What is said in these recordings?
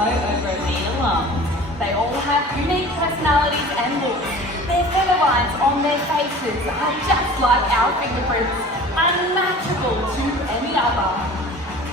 grow over a metre long. They all have unique personalities and looks. Their feather lines on their faces are just like our fingerprints, unmatchable to any other.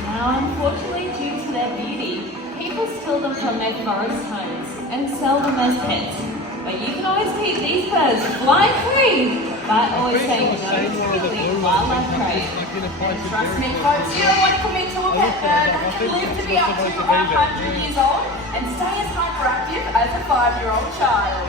Now, unfortunately, due to their beauty, people steal them from their forest homes and sell them as pets. But you can always keep these birds fly free by always saying no to illegal wildlife trade. And trust me, folks, you don't want to commit to a pet bird that can live to be up to 100 years old and stay as hyperactive as a 5-year-old child.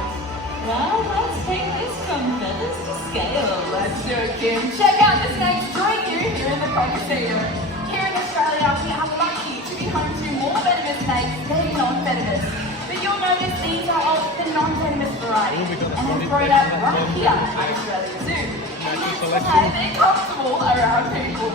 Well, let's take this from feathers to scale. Let's do it, Kim. Check out the snakes join you here in the Colosseum. Here in Australia, we are lucky to be home to more venomous snakes than non-venomous. But you'll notice these are of the non-venomous variety and have grown up right here at Australia Zoo. And that's why they're comfortable around people.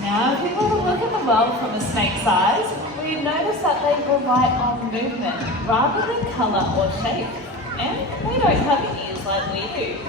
Now, if we want to look at the world from a snake's eyes, we notice that they rely on movement rather than colour or shape. And they don't have ears like we do.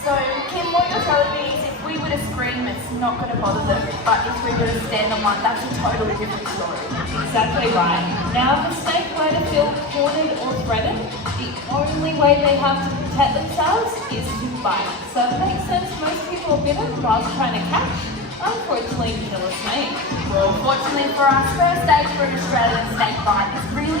So, Kim, what you're telling me is if we were to scream, it's not going to bother them. But if we were to stand on one, that's a totally different story. Exactly right. Now, if a snake were to feel cornered or threatened, the only way they have to protect themselves is to bite. So it makes sense most people are bitten whilst trying to catch, unfortunately, kill a snake. Well, fortunately for us, first aid for an Australian snake bite is really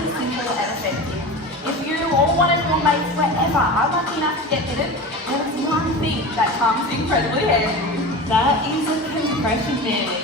simple and effective. If you or one of your mates wherever are lucky enough to get bitten, there is one thing that comes incredibly handy. That is a compression bandage.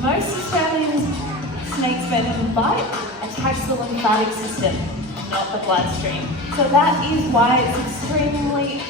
Most Australian snakes' venom bite attacks the lymphatic system, not the bloodstream. So that is why it's extremely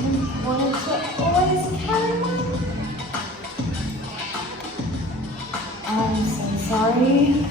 important to always carry one. I'm so sorry.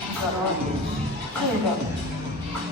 I've got all you. Here we go.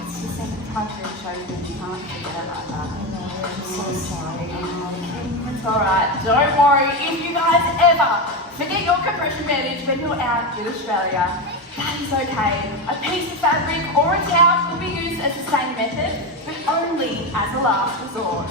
It's just like a touch and show you that you can't forget it like that. I know, I'm so sorry. It's alright, don't worry. If you guys ever forget your compression bandage when you're out in Australia, that is okay. A piece of fabric or a towel could be used as the same method, but only as a last resort.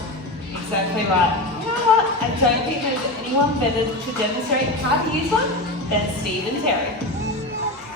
Exactly right. You know what? I don't think there's anyone better to demonstrate how to use one than Steve and Terry.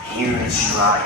Here in Australia,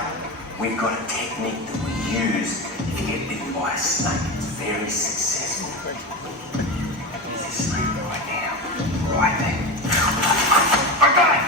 we've got a technique that we use if you get bitten by a snake. It's very successful. Here's this snake right now. Right there. I got it!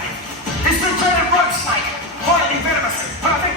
It's the dreaded rope snake. Highly venomous. But I think,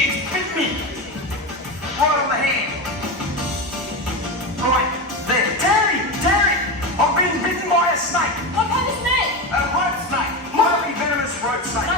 it's bit me. Right on the hand. Right there. Terry! I've been bitten by a snake. What kind of snake? A rope snake. Highly venomous rope snake.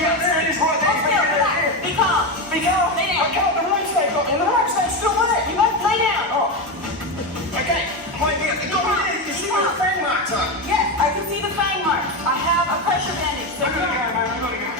Yeah, there it is right there. Be calm. Be calm. Lay down. I can't. The rope snake got me. And the rope snake's still there. You must lay down. Oh. Okay. Lay down. You see where the fang marks are? Yes, I can see the fang marks. I have a pressure bandage. So I'm gonna go, man. I'm gonna go.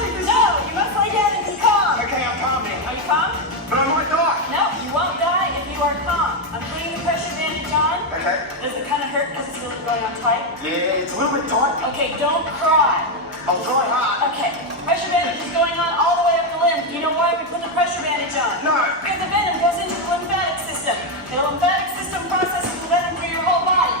No, you must lay down and be calm. Okay, I'm calm now. Are you calm? But I might die. No, you won't die if you are calm. I'm putting the pressure bandage on. Okay. Does it kind of hurt because it's really going on tight? Yeah, it's a little bit tight. Okay, don't cry. I'll try hard. Okay, pressure bandage is going on all the way up the limb. Do you know why we put the pressure bandage on? No. Because the venom goes into the lymphatic system. The lymphatic system processes the venom through your whole body.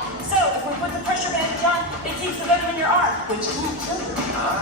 So if we put the pressure bandage on, it keeps the venom in your arm, which is not true.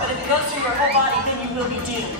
But if it goes through your whole body, then you will be doomed.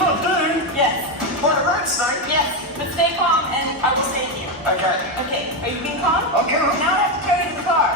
Not doomed. Yes. By a rope snake? Yes. But stay calm and I will save you. Okay. Okay, are you being calm? I'm calm. Now I have to carry you to the car.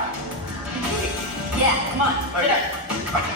Yeah, come on. Okay. Get up.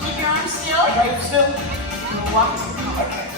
Keep your arms still. Okay, still. You'll walk to the car. Okay.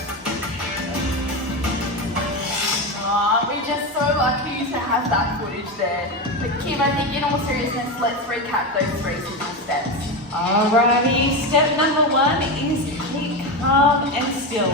Aw, we're just so lucky to have that footage there. But Kim, I think in all seriousness, let's recap those 3 simple steps. Alrighty, step number 1 is keep calm and still.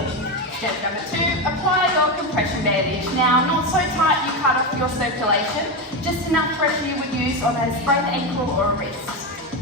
Step number 2, apply your compression bandage. Now, not so tight you cut off your circulation, just enough pressure you would use on a sprained ankle or a wrist.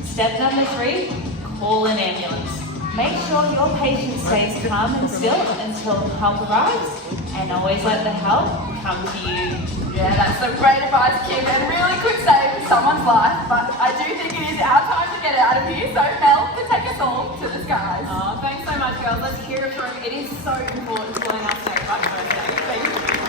Step number 3, call an ambulance. Make sure your patient stays calm and still until help arrives, and always let the help come to you. Yeah, that's some great advice, Kim, and really could save someone's life, but I do think it is our time to get out of here, so Mel can take us all to the skies. Oh, thanks so much, girls. Let's hear it from. It is so important to learn our snake bite birthday. Thank you.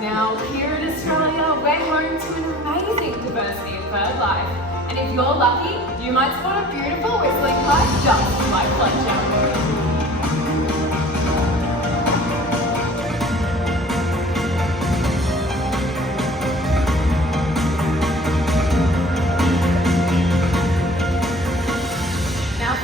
Now, here in Australia, we're home to an amazing diversity of bird life. And And if you're lucky, you might spot a beautiful whistling kite just like Fletcher.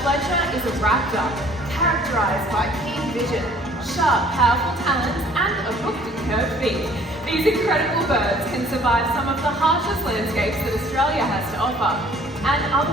Fletcher is a raptor, characterised by keen vision, sharp, powerful talons, and a hooked and curved beak. These incredible birds can survive some of the harshest landscapes that Australia has to offer, and are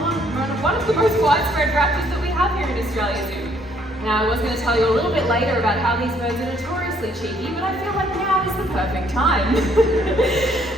one of the most widespread raptors that we have here in Australia Zoo. Now, I was going to tell you a little bit later about how these birds are notoriously cheeky, but I feel like now is the perfect time.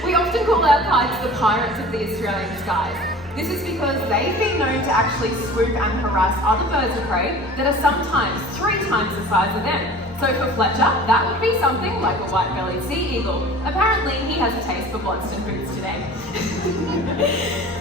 We often call our kites the pirates of the Australian skies. This is because they've been known to actually swoop and harass other birds of prey that are sometimes 3 times the size of them. So for Fletcher, that would be something like a white-bellied sea eagle. Apparently, he has a taste for Blunstone boots today.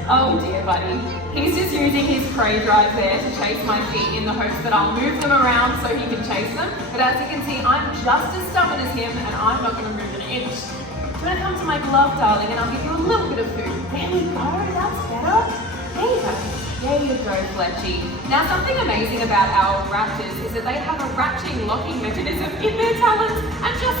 Oh dear, buddy. He's just using his prey drive there to chase my feet in the hopes that I'll move them around so he can chase them. But as you can see, I'm just as stubborn as him, and I'm not going to move an inch. Do you want to come to my glove, darling, and I'll give you a little bit of food? There we go, that's better. There you go. There you go, Fletchy. Now, something amazing about our raptors is that they have a ratcheting locking mechanism in their talons, and just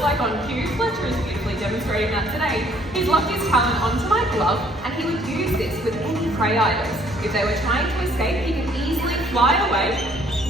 like on cue, Fletcher is beautifully demonstrating that today. He's locked his talon onto my glove, and he would use this with any prey items. If they were trying to escape, he could easily fly away,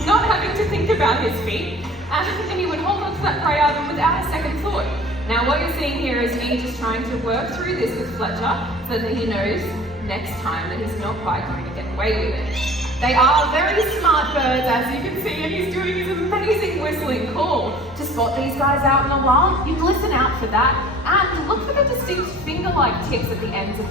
not having to think about his feet, and he would hold onto that prey item without a second thought. Now what you're seeing here is me just trying to work through this with Fletcher so that he knows next time that he's not quite going to get away with it. They are very smart birds, as you can see, and he's doing his amazing whistling call. To spot these guys out in the wild, you'd listen out for that and look for the distinct finger-like tips at the ends of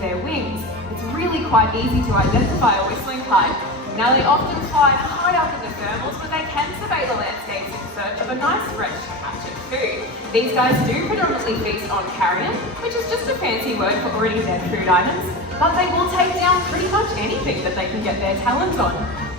their wings. It's really quite easy to identify a whistling kite. Now they often fly high up in the thermals, but they can survey the landscapes in search of a nice fresh patch of food. These guys do predominantly feast on carrion, which is just a fancy word for already dead food items, but they will take down pretty much anything that they can get their talons on.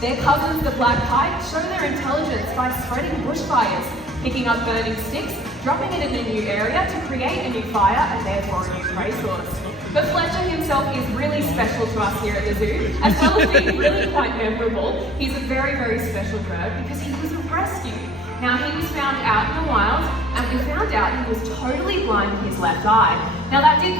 Their cousins, the black kite, show their intelligence by spreading bushfires, picking up burning sticks, dropping it in a new area to create a new fire and therefore a new prey source. But Fletcher himself is really special to us here at the zoo. As well as being really quite memorable, he's a very, very special bird because he was a rescue. Now, he was found out in the wild, and we found out he was totally blind in his left eye. Now, that did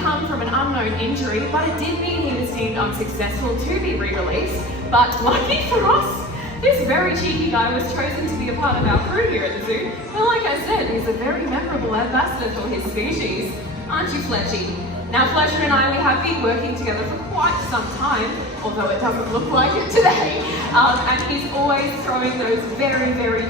come from an unknown injury, but it did mean he was deemed unsuccessful to be re-released. But lucky for us, this very cheeky guy was chosen to be a part of our crew here at the zoo. And like I said, he's a very memorable ambassador for his species. Aren't you, Fletchy? Now, Fletcher and I, we have been working together for quite some time, although it doesn't look like it today. And he's always throwing those very, very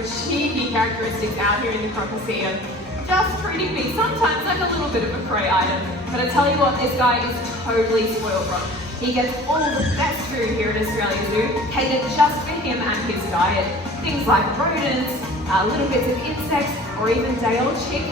cheeky characteristics out here in the Crocodile, just treating me sometimes like a little bit of a prey item. But I tell you what, this guy is totally spoiled rotten. He gets all the best food here at Australia Zoo, catered just for him and his diet. Things like rodents, little bits of insects, or even day-old chick.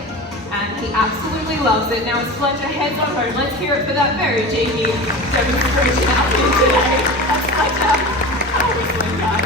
And he absolutely loves it. Now, as Fletcher heads on home, let's hear it for that very cheeky demonstration out here today. That's Fletcher. Oh, whistling guy.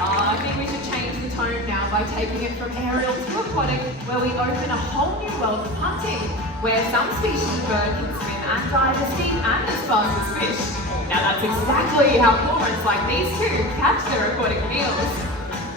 I think we should change the tone now by taking it from aerial to aquatic, where we open a whole new world of hunting, where some species of bird can swim and dive as deep and as fast as fish. Now, that's exactly how cormorants like these two catch their aquatic meals.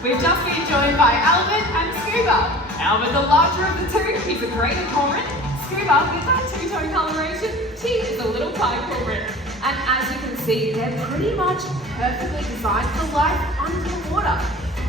We've just been joined by Albert and Scuba. Albert, the larger of the two, he's a greater cormorant. Scuba, with that two-tone coloration, she is a little pied cormorant. And as you can see, they're pretty much perfectly designed for life under the water.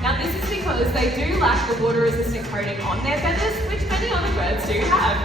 Now, this is because they do lack the water-resistant coating on their feathers, which many other birds do have.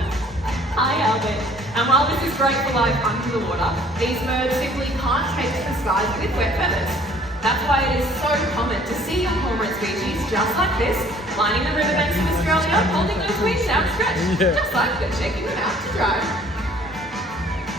Hi, Albert. And while this is great for life under the water, these birds simply can't take to the skies with wet feathers. That's why it is so common to see your cormorant species just like this, lining the riverbanks of Australia, holding those wings outstretched, just like they're checking them out to dry.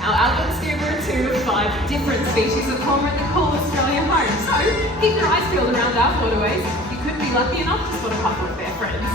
Now, Albert and Scuba are two of 5 different species of cormorant that call Australia home, so keep your eyes peeled around our waterways. You could be lucky enough to spot a couple of their friends.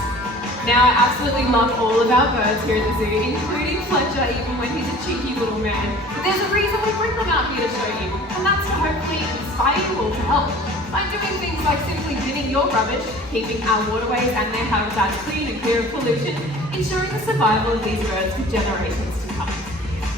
Now, I absolutely love all of our birds here at the zoo, including Fletcher, even when he's a cheeky little man. But there's a reason we bring them out here to show you, and that's to hopefully inspire you all to help. By doing things like simply binning your rubbish, keeping our waterways and their habitats clean and clear of pollution, ensuring the survival of these birds for generations to come.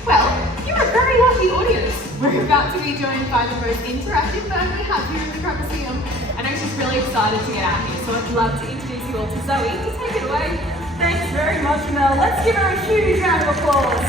Well, you're a very lucky audience. We're about to be joined by the most interactive bird we have here in the Crocodile, and I'm just really excited to get out here. So I'd love to introduce you all to Zoe. To take it away. Thanks very much, Mel. Let's give her a huge round of applause.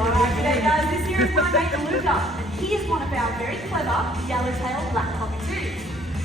Alright, g'day guys. This here is my mate Luca, and he is one of our very clever yellow-tailed black cockatoos.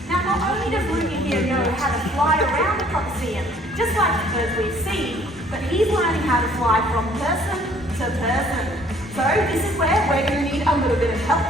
Now, not only does Luca here know how to fly around the Crocodile, just like the birds we've seen, but he's learning how to fly from person to person. So this is where we're going to need a little bit of help.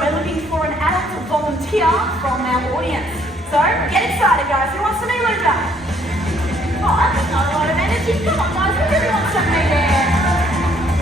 We're looking for an adult volunteer from our audience. So get excited, guys. Who wants to meet Luca? Oh, that's not a lot of energy. Come on, guys. Who really wants to meet him?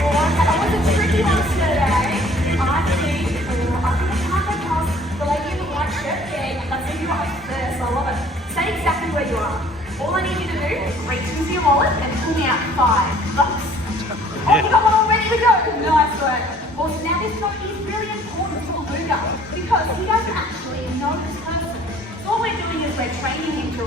Oh, that was a tricky one today. I think I can't go past the lady in the white shirt. Yeah, that's who you are first. I love it. Stay exactly where you are. All I need you to do is reach into your wallet and pull me out $5. Oh, you got one all ready to go. Nice work. Well, now this note is really important for Luca because he doesn't actually know this person. So what we're doing is we're training him to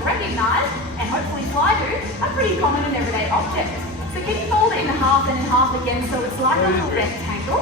recognise and hopefully fly to a pretty common and everyday object. So can you fold it in half and in half again so it's like a little rectangle?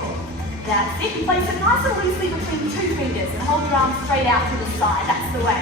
That's it. Place it nice and loosely between 2 fingers and hold your arms straight out to the side. That's the way.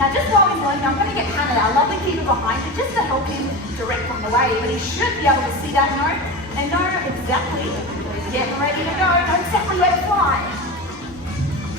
Now just while he's learning, I'm going to get Hannah, our lovely keeper behind you, just to help him direct from the way. But he should be able to see that note and know exactly where he's getting ready to go, know exactly where to fly.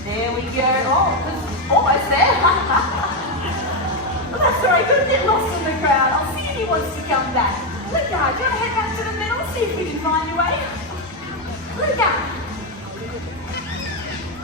There we go. Oh, it's almost there. Well, that's all right. Got a bit lost in the crowd. I'll see if he wants to come back. Luca, do you want to head back to the middle, see if we can find your way? Luca.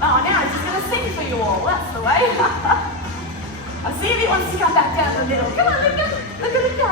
Oh, now he's just going to sing for you all. That's the way. I'll see if he wants to come back down the middle. Come on, Luca. Luca.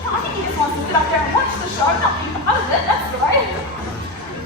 No, I think he just wants to sit up there and watch the show, not be part of it. That's the way.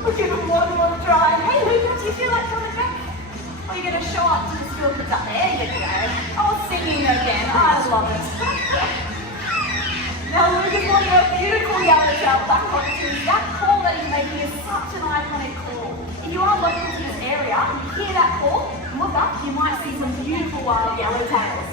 We'll give him one more try. Hey, Luca, do you feel like coming back? Or are you going to show up to the school kids up there? You go. Oh, singing again. I love it. Now, Luca's one of our beautiful yellow-tailed black cockatoos. That call that he's making is such an iconic call. If you are local to this area and you hear that call, look up, you might see some beautiful wild yellowtails.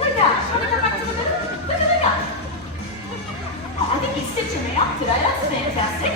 Luca, want to go back to the middle? Luca. Oh, I think he's stitching me up today. That's fantastic.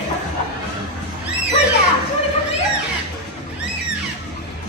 Luca, do you want to come here?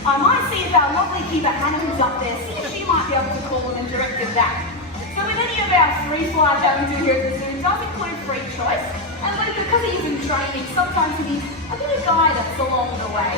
I might see if our lovely keeper Hannah, who's up there, see if she might be able to call him and direct him back. So with any of our free flies that we do here at the zoo, it does include free choice. And Luca, because he's in training, sometimes he needs a bit of guidance along the way.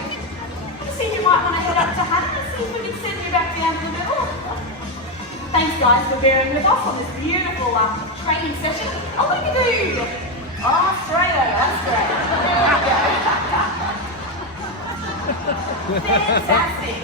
See if you might want to head up to Hannah and see if we can send you back down to the middle. Thanks guys for bearing with us on this beautiful training session. Oh, what do you do? Oh, straight over. That's great. There we go. Fantastic.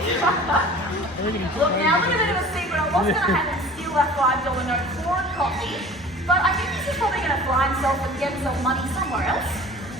Look, now look at a bit of a secret. I was going to have him steal that $5 note for a coffee, but I think he's just probably going to fly himself and get himself money somewhere else.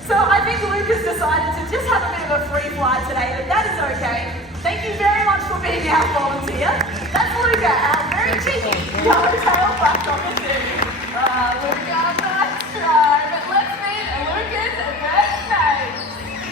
So I think Luca's decided to just have a bit of a free fly today, but that is okay. Thank you very much for being our volunteer. That's Luca, our very cheeky yellow-tailed black cockatoo. Luca, nice try, but let's meet Luca's best mate.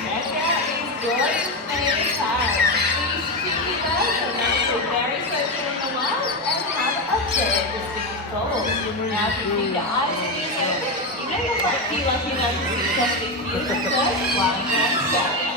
Luca is good many times. These cheeky birds are naturally very social in the wild and have a very distinct goal. Now if you keep your eyes on your head, you may feel like you know the success of these beautiful birds flying around Australia.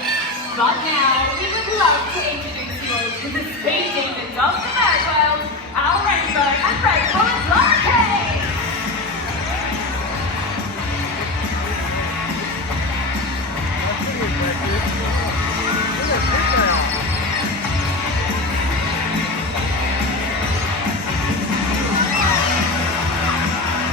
But now, we would love to introduce you all to the speed demons of the Magwells, our rainbow and rainbow hurricane!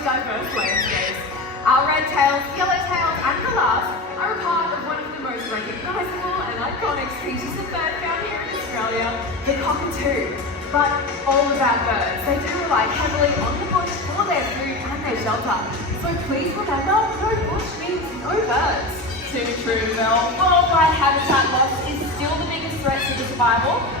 Diverse landscapes. Our red-tailed, yellow-tailed and galahs are a part of one of the most recognisable and iconic species of bird found here in Australia, the cockatoo. But all of our birds, they do rely heavily on the bush for their food and their shelter. So please remember, no bush means no birds. Too true, Mel. Worldwide habitat loss is still the biggest threat to the survival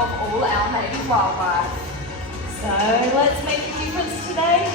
of all our native wildlife. So let's make a difference today.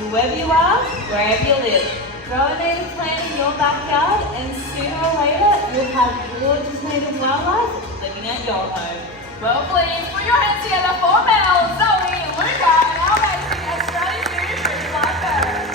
whoever you are, wherever you live. Grow a native plant in your backyard and sooner or later you'll have gorgeous native wildlife living at your home. Well, please put your hands together for Mel, Zoe, and Luca, and our amazing Australian Food Food Blackbird.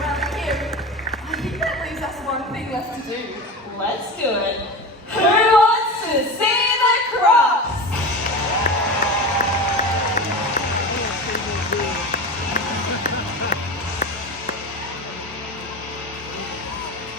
Well, Kim, I think that leaves us one thing left to do. Let's do it. Who wants to see the crocs?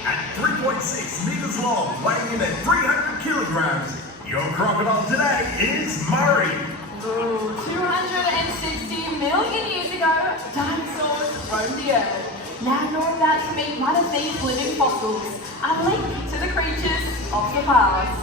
At 3.6 meters long, weighing in at 300 kilograms, your crocodile today is Murray. Ooh, 260 million years ago, dinosaurs roamed the earth. Now you're about to meet one of these living fossils, a link to the creatures of the past.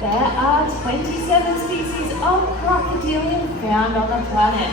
There are 27 species of crocodilian found on the planet,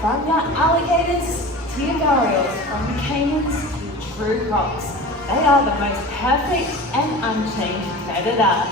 from your alligators to your gharials, from the caimans to true crocs. They are the most perfect and unchanged predator.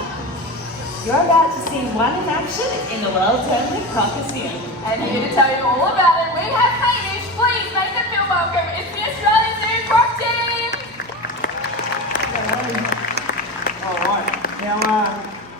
You're about to see one in action in the world-famous Crocoseum. And here to tell you all about it, we have Hamish. Please make them feel welcome. It's the Australian Zoo Croc Team. Alright, now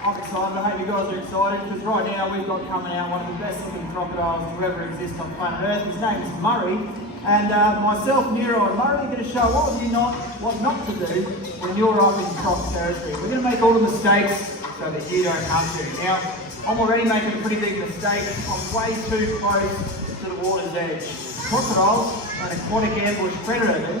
I'm excited, I hope you guys are excited because right now we've got coming out one of the best looking crocodiles to ever exist on planet Earth. His name is Murray, and myself, Nero and Murray are going to show what not to do when you're up in croc territory. We're going to make all the mistakes so that you don't have to. Now, I'm already making a pretty big mistake. I'm way too close to the water's edge. Crocodiles are an aquatic ambush predator that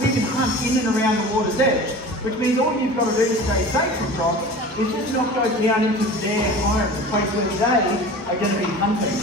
we can hunt in and around the water's edge, which means all you've got to do to stay safe from crocs is just not go down into their home, the place where they are going to be hunting.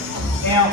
Now,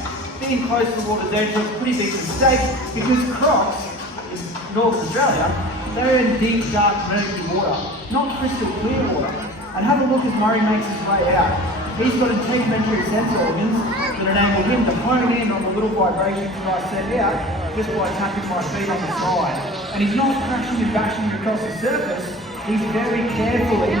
being close to the water's edge is a pretty big mistake because crocs in Northern Australia, they're in deep, dark, murky water, not crystal clear water. And have a look as Murray makes his way out. He's got integumentary sense organs that enable him to hone in on the little vibrations that I send out just by tapping my feet on the side. And he's not crashing and bashing across the surface, he's very carefully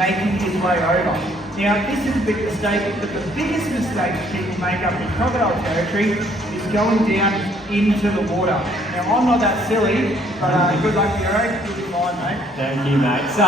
making his way over. Now, this is a big mistake, but the biggest mistake that people make up in crocodile territory is going down into the water. Now, I'm not that silly, but good luck to you, Eric. You'll be fine, mate. Thank you, mate. So,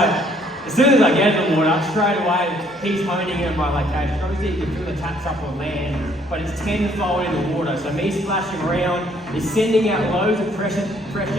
as soon as I get in the water, straight away, he's honing in on my location. Obviously, you can feel the taps up on land, but it's tenfold in the water. So me splashing around is sending out loads of pressure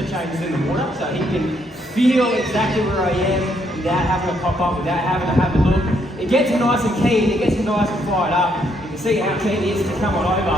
changes in the water, so he can feel exactly where I am without having to pop up, without having to have a look. It gets him nice and keen, it gets him nice and fired up. You can see how keen he is to come on over.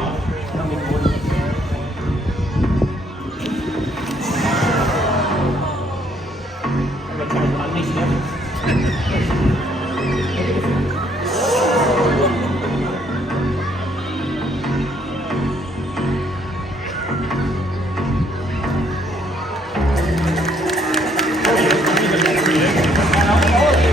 Come in, boy. I'm going to try to unleash them.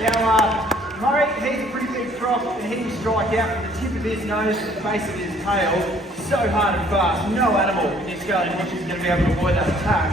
Now, Murray, he's a pretty big croc and he can strike out from the tip of his nose to the base of his tail so hard and fast. No animal in Australian bush is going to be able to avoid that attack.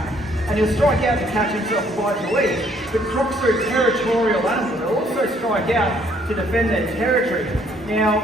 And he'll strike out to catch himself a bite to eat. But crocs are a territorial animal. They'll also strike out to defend their territory. Now,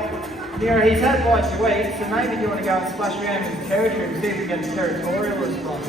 he's had bites to eat, so maybe you want to go and splash around in his territory and see if he gets a territorial response.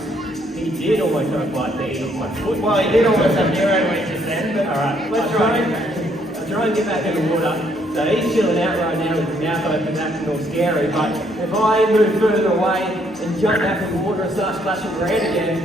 He did almost have a bite there, he my foot. Well, he did almost have Nero went just then, but Alright, let's try it. I'll try and get back in the water. So he's chilling out right now with his mouth open, acting all scary, but if I move further away and jump back in the water and start splashing around again,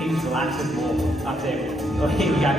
he's relaxing more up there. Oh, here we go.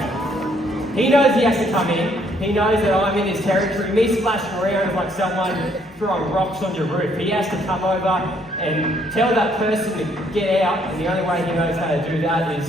He knows he has to come in. He knows that I'm in his territory. Me splashing around is like someone throwing rocks on your roof. He has to come over and tell that person to get out, and the only way he knows how to do that is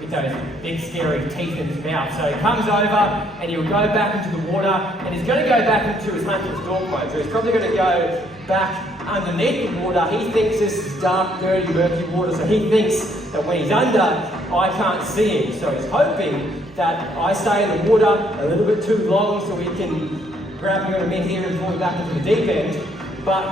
with those big scary teeth in his mouth. So he comes over and he'll go back into the water, and he's going to go back into his hunter's dog mode. So he's probably going to go back underneath the water. He thinks this is dark, dirty, murky water, so he thinks that when he's under, I can't see him. So he's hoping that I stay in the water a little bit too long so he can grab me on a mid here and pull me back into the deep end. But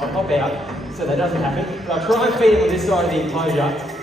I'll pop out so that doesn't happen. But I'll try and feed him on this side of the enclosure.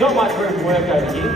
Not much room to work over here,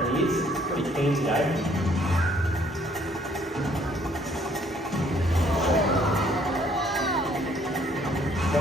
and he is pretty keen today.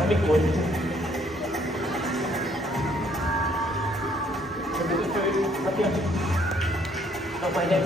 on, big boy. Look at the food, up here. Not my head.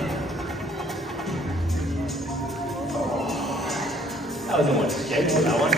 That was almost gentle, that one.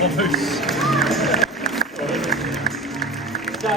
So,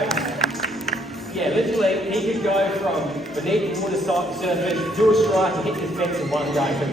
yeah, literally, he could go from beneath the water surface, do a strike, and hit this fence in one go. So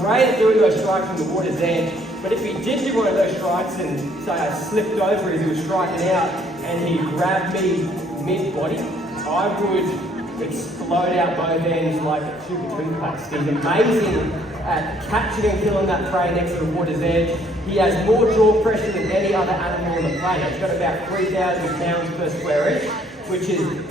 great at doing those strikes from the water's edge, but if he did do one of those strikes and say I slipped over as he was striking out and he grabbed me mid-body, I would explode out both ends like a tube of toothpaste. He's amazing at catching and killing that prey next to the water's edge. He has more jaw pressure than any other animal on the planet. He's got about 3,000 pounds per square inch, which is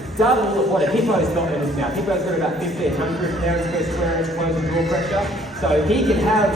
double of what a hippo's got in his mouth. Hippo's got about 1,500 pounds per square inch close jaw pressure. So he can have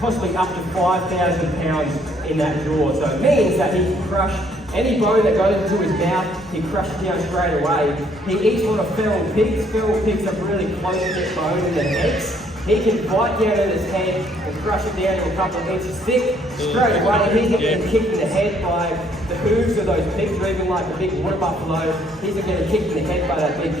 possibly up to 5,000 pounds in that jaw. So it means that he can crush any bone that goes into his mouth, he crushes it down straight away. He eats a lot of feral pigs. Feral pigs have really close knit bone in their necks. He can bite down at his head and crush it down to a couple of inches thick straight away. He's getting kicked in the head by the hooves of those pigs, or even like a big water buffalo. He's getting kicked in the head by that big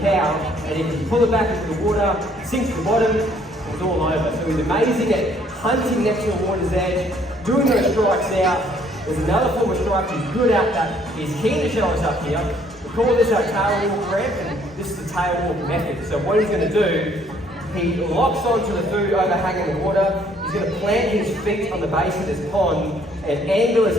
cow, and he can pull it back into the water, sink to the bottom, and it's all over. So he's amazing at hunting next to the water's edge, doing those strikes out. There's another form of strike he's good at that he's keen to show us up here. We call this our tail walk ramp, and this is the tail walk method. So what he's going to do, he locks onto the food overhanging the water. He's going to plant his feet on the base of this pond and angle his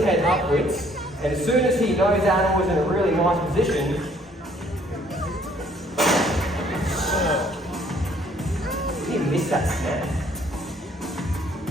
head upwards. And as soon as he knows the animal's in a really nice position, did he miss that snap?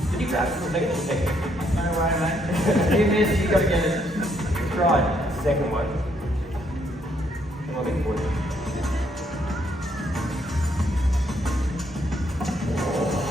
Did he grab it for a second? No way, mate. You missed, you got to get it. Try second one. Come on, big boy.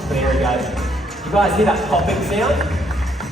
There he goes. You guys hear that popping sound?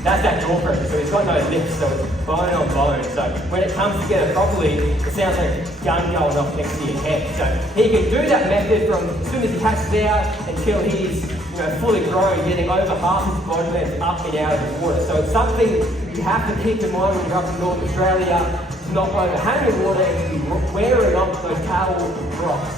That's that jaw pressure. So he's got no lips, so it's bone on bone. So when it comes together properly, it sounds like a gun going off next to your head. So he can do that method from as soon as he hatches out until he's fully grown, getting over half his body length up and out of the water. So it's something you have to keep in mind when you're up in North Australia, to not overhang the water and to be wearing off those tail rocks.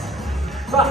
But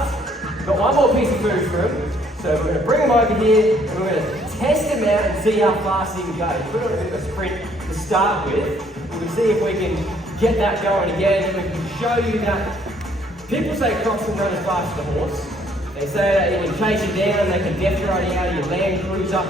we've got one more piece of food for him. So we're going to bring him over here and we're going to test him out and see how fast he can go. Put on a bit of a sprint to start with. We can see if we can get that going again. We can show you that people say Crocs can run as fast as a horse. They say that you can chase you down, they can death ride you out of your Land Cruiser.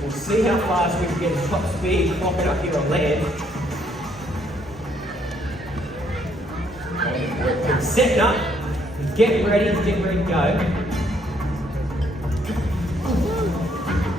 We'll see how fast we can get his top speed clocking up here on land. Setting up, get ready to go.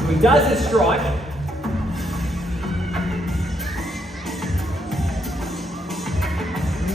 When he does his strike,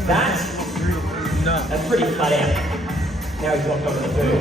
that's pretty flat out. Now he's locked onto the food.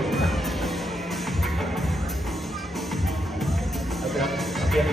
Open up here.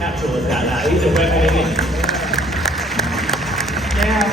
How cool is that? He's a weapon, isn't he? Now,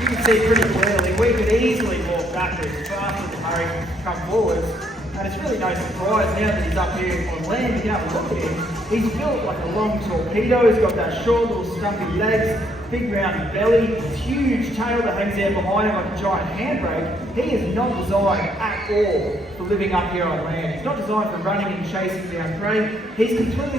you can see pretty clearly, we could easily walk backwards faster than Murray come forwards. And it's really no surprise now that he's up here on land, you can have a look at him. He's built like a long torpedo, he's got that short little stumpy legs, big round belly, huge tail that hangs out behind him like a giant handbrake. He is not designed at all for living up here on land. He's not designed for running and chasing down prey. He's completely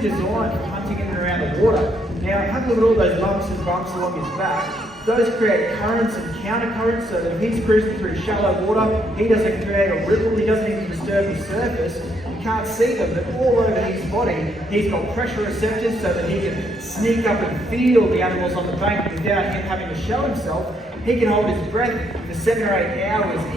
designed for hunting in and around the water. Now, have a look at all those lumps and bumps along his back. Those create currents and countercurrents, so that if he's cruising through shallow water, he doesn't create a ripple, he doesn't even disturb the surface. You can't see them, but all over his body, he's got pressure receptors so that he can sneak up and feel the animals on the bank without him having to show himself. He can hold his breath for 7 or 8 hours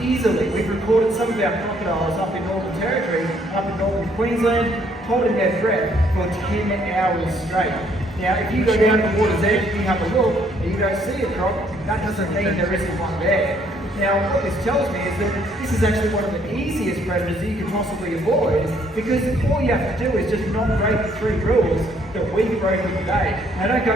easily. We've recorded some of our crocodiles up in Northern Territory, up in Northern Queensland, holding their breath for 10 hours straight. Now, if you go down to the water's edge and you have a look and you don't see a croc, that doesn't mean there isn't one there. Now, what this tells me is that this is actually one of the easiest predators that you can possibly avoid, because all you have to do is just not break the 3 rules that we've broken today. Now, don't go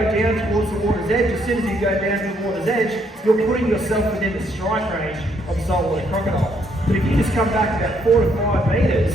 down towards the water's edge. As soon as you go down to the water's edge, you're putting yourself within the strike range of saltwater crocodile. But if you just come back about 4 to 5 meters,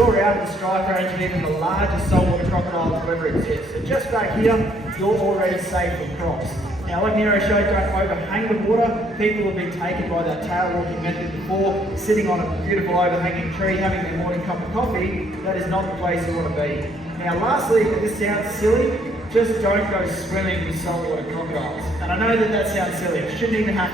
you're out at the strike range meeting the largest saltwater crocodile to ever exist. So just back here, you're already safe from crocs. Now, like Nero showed, don't overhang the water. People have been taken by that tail walking method before, sitting on a beautiful overhanging tree, having their morning cup of coffee. That is not the place you want to be. Now, lastly, if this sounds silly, just don't go swimming with saltwater crocodiles. And I know that sounds silly, I shouldn't even have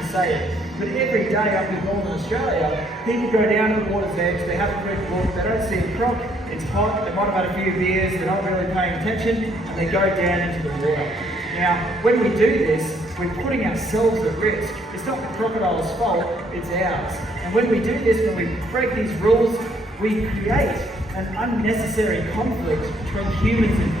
to say it, but every day up in Northern Australia, people go down to the water's edge, they have a quick look, they don't see a croc, it's hot, they might have had a few beers, they're not really paying attention, and they go down into the water. Now, when we do this, we're putting ourselves at risk. It's not the crocodile's fault, it's ours. And when we do this, when we break these rules, we create an unnecessary conflict between humans and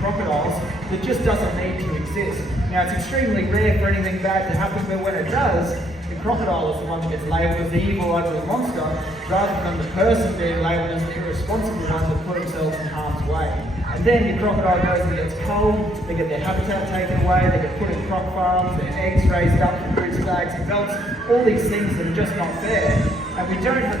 crocodiles that just doesn't need to exist. Now, it's extremely rare for anything bad to happen, but when it does, the crocodile is the one that gets labelled as the evil, ugly monster, rather than the person being labelled as the irresponsible one that put themselves in harm's way. And then the crocodile goes and gets cold, they get their habitat taken away, they get put in croc farms, their eggs raised up for fruit bags and belts, all these things that are just not fair, and we don't have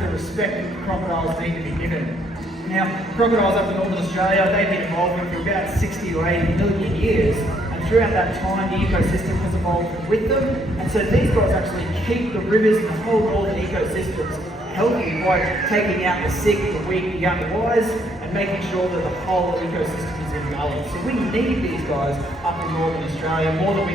the respect that crocodiles need to be given. Now, crocodiles up in Northern Australia, they've been evolving for about 60 or 80 million years, and throughout that time the ecosystem has evolved with them, and so these guys actually keep the rivers and the whole northern ecosystems healthy by taking out the sick, the weak, the young, the wise, and making sure that the whole ecosystem is in balance. So we need these guys up in Northern Australia more than we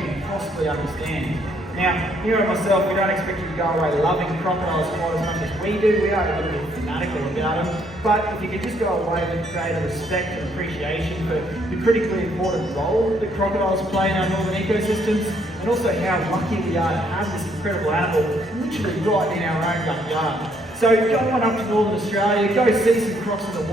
can possibly understand. Now, here and myself, we don't expect you to go away loving crocodiles quite as much as we do. We are a little bit fanatical about them. But if you could just go away with greater respect and appreciation for the critically important role that crocodiles play in our northern ecosystems, and also how lucky we are to have this incredible animal literally right in our own backyard. So go on up to Northern Australia, go see some crocs in the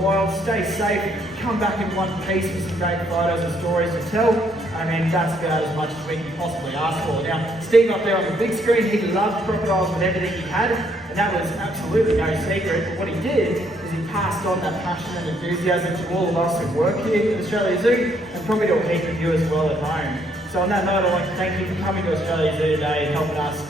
wild, stay safe, come back in one piece with some great photos and stories to tell. I mean, that's about as much as we can possibly ask for. Now, Steve up there on the big screen, he loved crocodiles with everything he had, and that was absolutely no secret. But what he did is he passed on that passion and enthusiasm to all of us who work here at Australia Zoo, and probably to a heap of you as well at home. So on that note, I'd like to thank you for coming to Australia Zoo today and helping us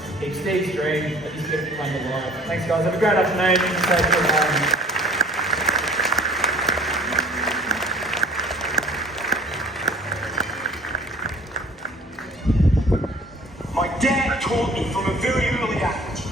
keep Steve's dream of this beautiful animal alive. Thanks guys, have a great afternoon and stay safe at home. My dad taught me from a very early age,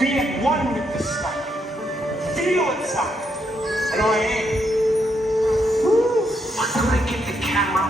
be at one with the snake, feel its up, and I am. I've got to get the camera,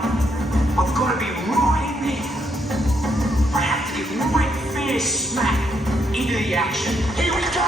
I've got to be right in there. I have to give right fair smack into the action.